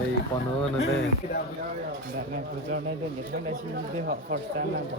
Đây con nữa nữa đây. Đặt này phụ cho này đến những này xin đi họ phật sang làm chỗ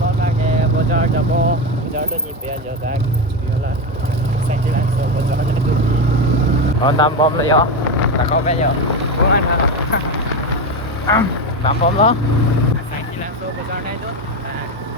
nó là nghe bữa giờ cho bữa giờ tôi nhìn bây giờ đang chủ là Sangti Langso bữa giờ này tôi còn đám bom lấy đó là có bây giờ cũng ăn hả đám bom đó Sangti Langso bữa giờ này tôi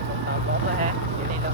không đám bom rồi hả cái này đâu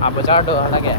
apa cardo lagi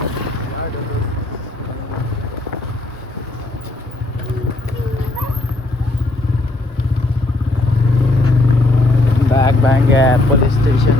back bang police station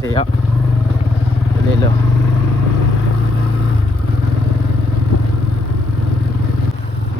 iya ini loh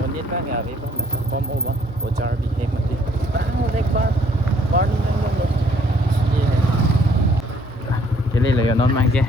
menit kan nggak bisa macam pom over bocor di hemat di baru naik bar ni nang loh ini loh non mang ke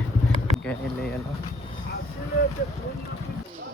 ini loh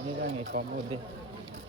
ini kan nggak pom over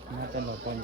mata loh pom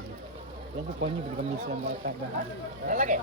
yang tu pom ni beri kami sama tak dah lagi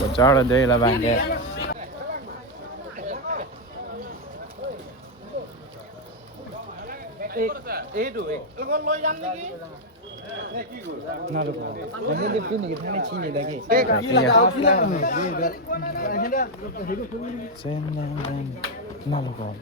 bocor ở đây là vàng kìa nào được rồi mình đi phun cái thằng này chi này đây kì trên nào được rồi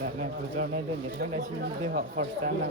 đặt này phụ cho này đến những thằng này chi đi họ phật sang làm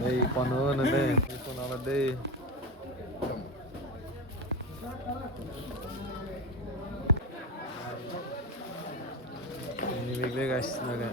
Đây con nữa nữa đây. Con nào là đây. Ini big guys, naga.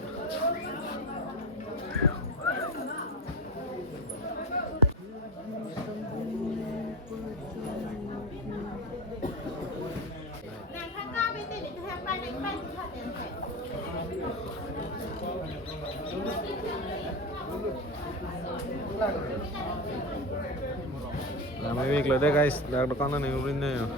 Mấy việc là đây guys, đặt con này bên này.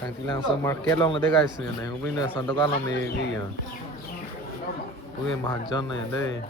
Sangti Langso Market long là đây guys, này hôm nay là Santa Con làm gì gì à? Ôi mà chân này ở đây.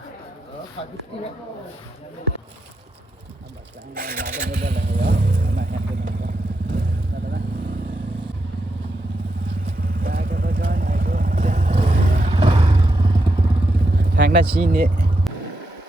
Thang đã chi nè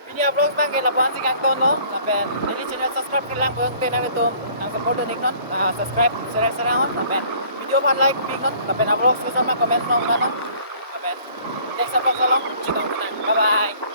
video vlog mang cái laporan sing akton no sampai ini channel subscribe ke lang bang tenang itu nang support dan iknon subscribe serang sampai video pan like ping non sampai upload sama komen no mana sampai next upload salong bye bye